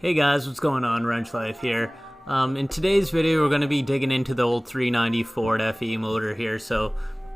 Hey guys, what's going on? Wrench Life here. In today's video, we're going to be digging into the old 390 Ford FE motor here. So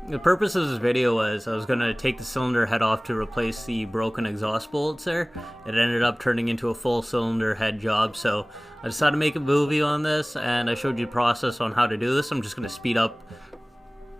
the purpose of this video was I was going to take the cylinder head off to replace the broken exhaust bolts there. It ended up turning into a full cylinder head job, so I decided to make a movie on this, and I showed you the process on how to do this. I'm just going to speed up,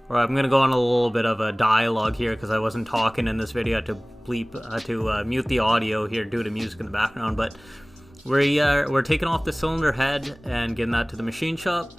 or I'm going to go on a little bit of a dialogue here because I wasn't talking in this video. I had to mute the audio here due to music in the background, but we're taking off the cylinder head and getting that to the machine shop.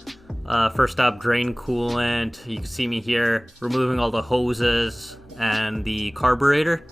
First up, drain coolant. You can see me here removing all the hoses and the carburetor.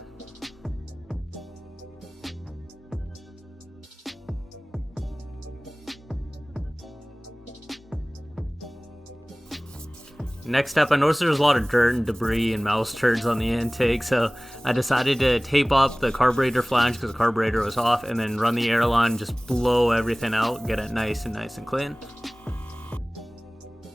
Next step, I noticed there's a lot of dirt and debris and mouse turds on the intake, so I decided to tape up the carburetor flange because the carburetor was off, and then run the air line, just blow everything out, get it nice and clean.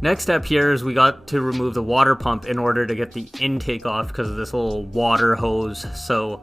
Next step here is we got to remove the water pump in order to get the intake off because of this little water hose. So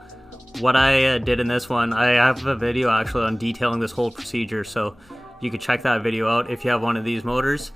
what I did in this one, I have a video actually on detailing this whole procedure, so you can check that video out if you have one of these motors.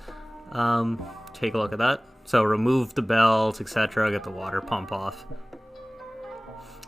Take a look at that. So remove the belts, etc., get the water pump off.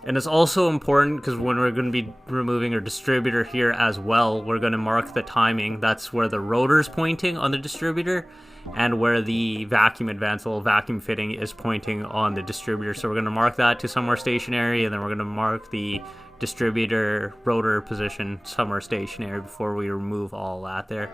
And it's also important because when we're going to be removing our distributor here as well, we're going to mark the timing. That's where the rotor's pointing on the distributor and where the vacuum advance, little vacuum fitting, is pointing on the distributor. So we're going to mark that to somewhere stationary, and then we're going to mark the distributor rotor position somewhere stationary before we remove all that there.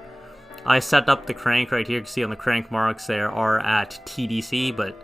I set up the crank right here. You can see on the crank marks there are at TDC, but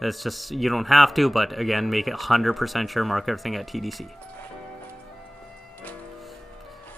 it's just, you don't have to, but again, make it 100% sure, mark everything at TDC.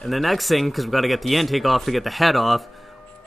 And the next thing, because we've got to get the intake off to get the head off,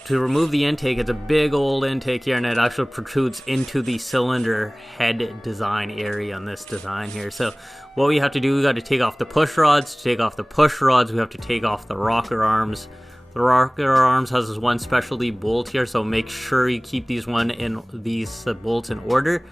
to remove the intake, it's a big old intake here, and it actually protrudes into the cylinder head design area on this design here. So what we have to do, we got to take off the push rods. To take off the push rods, we have to take off the rocker arms. The rocker arms has this one specialty bolt here, so make sure you keep these bolts in order.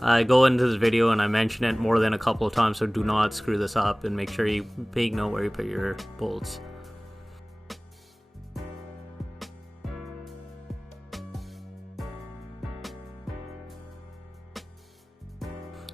I go into this video and I mention it more than a couple of times, so do not screw this up, and make sure you make note where you put your bolts.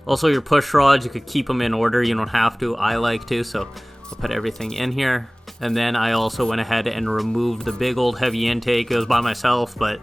Also, your push rods, you could keep them in order. You don't have to. I like to, so I'll put everything in here. And then I also went ahead and removed the big old heavy intake. It was by myself, but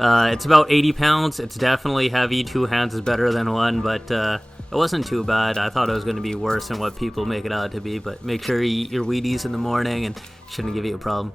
it's about 80 pounds. It's definitely heavy. 2 hands is better than one, but it wasn't too bad. I thought it was going to be worse than what people make it out to be, but make sure you eat your Wheaties in the morning, and it shouldn't give you a problem.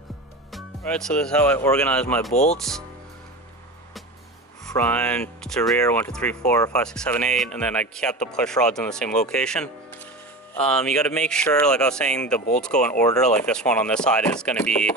Alright, so this is how I organize my bolts. Front to rear, 1, 2, 3, 4, 5, 6, 7, 8, and then I kept the push rods in the same location. You got to make sure, like I was saying, the bolts go in order. Like this one on this side is going to be,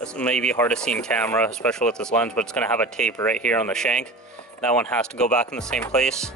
it's maybe hard to see in camera, especially with this lens, but it's going to have a taper right here on the shank. That one has to go back in the same place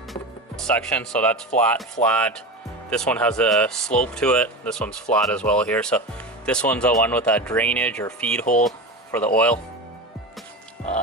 section, so that's flat, flat. This one has a slope to it. This one's flat as well here. So this one's the one with that drainage or feed hole for the oil.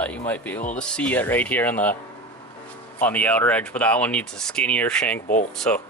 You might be able to see it right here on the outer edge, but that one needs a skinnier shank bolt. So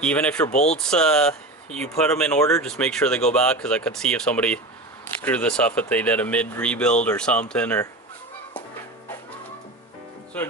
even if your bolts, you put them in order, just make sure they go back, because I could see if somebody screwed this up if they did a mid rebuild or something. Or so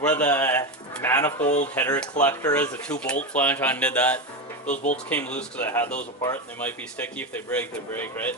where the manifold header collector is, the 2 bolt flange, I undid that. Those bolts came loose because I had those apart. They might be sticky. If they break, they break, right?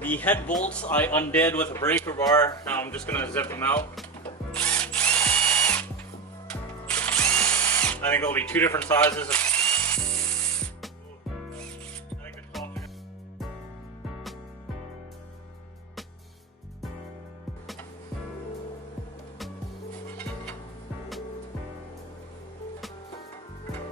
The head bolts I undid with a breaker bar. Now I'm just gonna zip them out. I think there'll be 2 different sizes.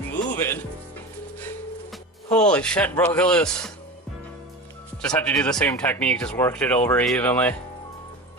Moving. Holy shit, broke it loose. Just had to do the same technique, just worked it over evenly.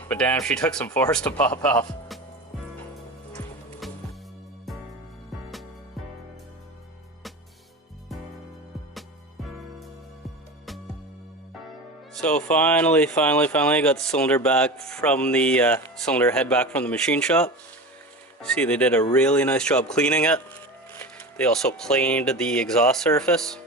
But damn, she took some force to pop off. So finally I got the cylinder back from the cylinder head back from the machine shop. See, they did a really nice job cleaning it. They also planed the exhaust surface.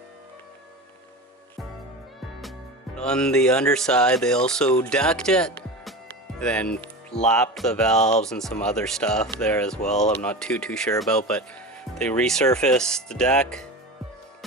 On the underside, they also decked it, then lapped the valves and some other stuff there as well. I'm not too sure about, but they resurfaced the deck,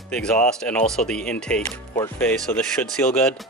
the exhaust, and also the intake port face, so this should seal good.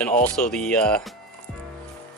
And also the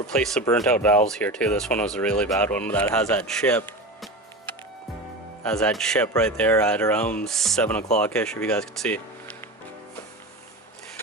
replace the burnt out valves here too. This one was a really bad one that has that chip. Has that chip right there at around 7 o'clock-ish, if you guys can see.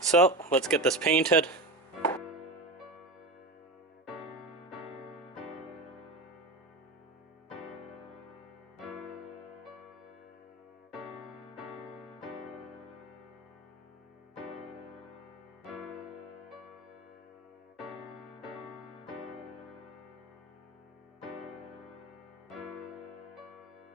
So let's get this painted.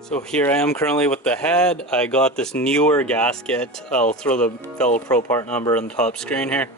So here I am currently with the head. I got this newer gasket. I'll throw the Velcro part number on the top screen here.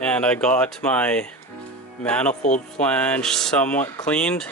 And I got my manifold flange somewhat cleaned.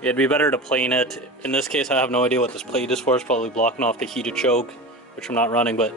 It'd be better to plane it. In this case, I have no idea what this plate is for. It's probably blocking off the heated choke, which I'm not running, but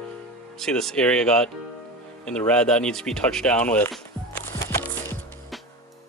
see this area got in the red, that needs to be touched down with,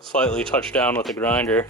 slightly touched down with a grinder.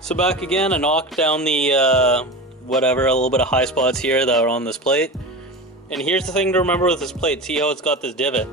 So back again, I knocked down the whatever, a little bit of high spots here that are on this plate. And here's the thing to remember with this plate. See how it's got this divot?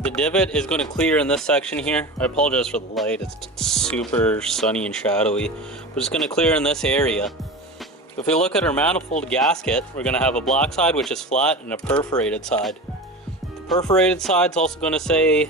The divot is going to clear in this section here. I apologize for the light. It's super sunny and shadowy. But it's going to clear in this area. If we look at our manifold gasket, we're going to have a black side, which is flat, and a perforated side. The perforated side is also going to say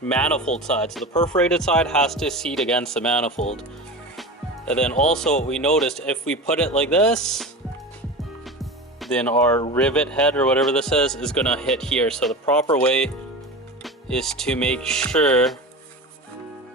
manifold side. So the perforated side has to seat against the manifold. And then also we noticed if we put it like this, then our rivet head or whatever this is gonna hit here. So the proper way is to make sure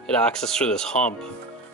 it accesses through this hump.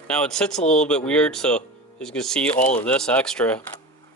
Now it sits a little bit weird, so as you can see all of this extra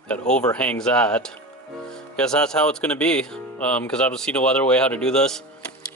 that overhangs that. I guess that's how it's gonna be, because I don't see no other way how to do this.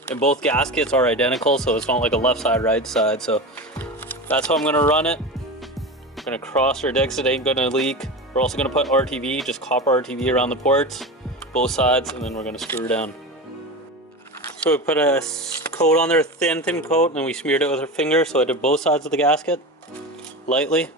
And both gaskets are identical, so it's not like a left side, right side. So that's how I'm gonna run it. I'm gonna cross our dicks, it ain't gonna leak. We're also gonna put RTV, just copper RTV around the ports, both sides, and then we're gonna screw her down. So we put a coat on there, thin coat, and then we smeared it with our finger. So I did both sides of the gasket, lightly.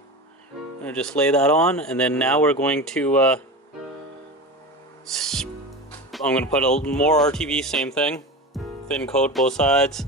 I'm gonna just lay that on, and then now we're going to, I'm gonna put more RTV, same thing. Thin coat both sides,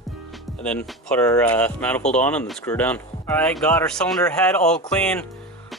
and then put our manifold on and then screw her down. Alright, got our cylinder head all clean.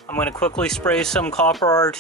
I'm going to quickly spray some copper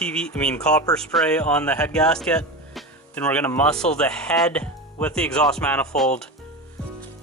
spray on the head gasket. Then we're going to muscle the head with the exhaust manifold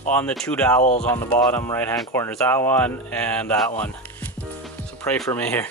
on the two dowels on the bottom right hand corners. That one and that one. So pray for me here.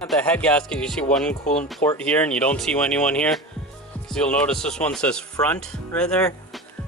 At the head gasket, you see one coolant port here and you don't see anyone here. Because you'll notice this one says front right there.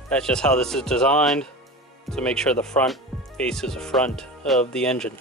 That's just how this is designed, to make sure the front faces the front of the engine.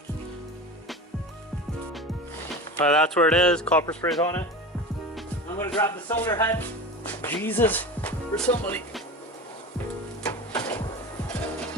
That's where it is, copper spray's on it. I'm gonna grab the cylinder head. Jesus, for somebody. Oh,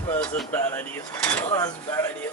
this is a bad idea. Oh, that's a bad idea.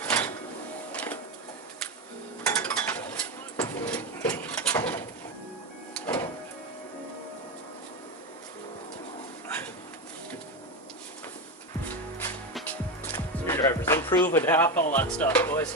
Screwdrivers, improve, adapt, all that stuff, boys.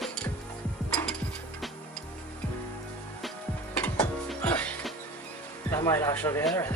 That might actually be it right there.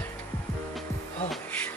Holy shit.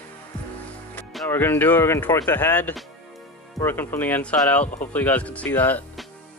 Now we're gonna torque the head, working from the inside out. Hopefully you guys can see that.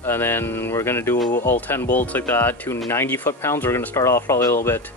And then we're gonna do all 10 bolts like that to 90 foot-pounds. We're gonna start off probably a little bit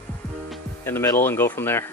in the middle and go from there.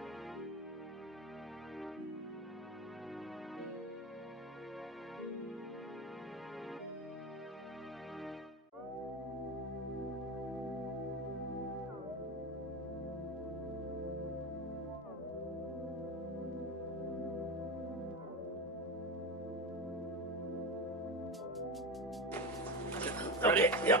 ready? Yeah.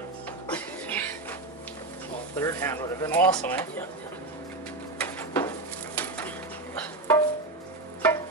Well, third hand would have been awesome, eh? Yeah.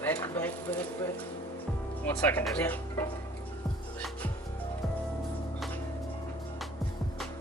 Back. 1 second, just. Yeah.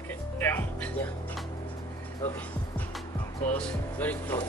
Okay, down. Yeah. Okay. I'm close. Very close.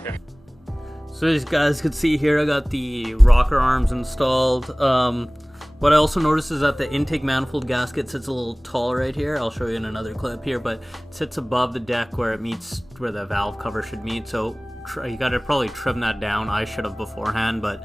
Okay. So as you guys can see here, I got the rocker arms installed. What I also noticed is that the intake manifold gasket sits a little tall right here. I'll show you in another clip here, but it sits above the deck where it meets, where the valve cover should meet. So you gotta probably trim that down. I should have beforehand, but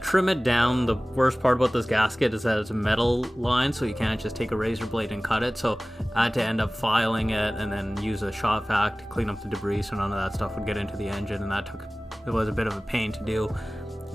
trim it down. The worst part about this gasket is that it's a metal line, so you can't just take a razor blade and cut it. So I had to end up filing it and then use a shop vac to clean up the debris so none of that stuff would get into the engine, and it was a bit of a pain to do.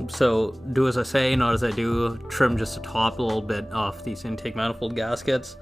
So do as I say, not as I do. Trim just the top a little bit off these intake manifold gaskets.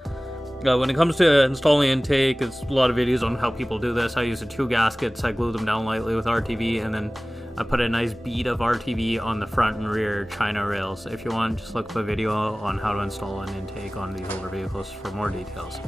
When it comes to installing intake, there's a lot of videos on how people do this. I use the 2 gaskets, I glue them down lightly with RTV, and then I put a nice bead of RTV on the front and rear China rails. If you want, just look up a video on how to install an intake on these older vehicles for more details.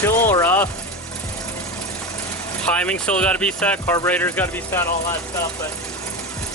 Feel a little rough. Timing still got to be set, carburetor's got to be set, all that stuff, but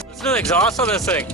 listen to the exhaust on this thing.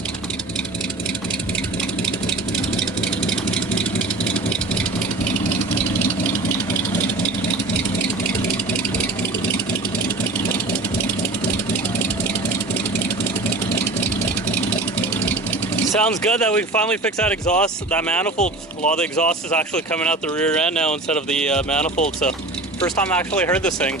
Sounds good that we finally fixed that exhaust, that manifold. A lot of the exhaust is actually coming out the rear end now instead of the manifold, so first time I actually heard this thing.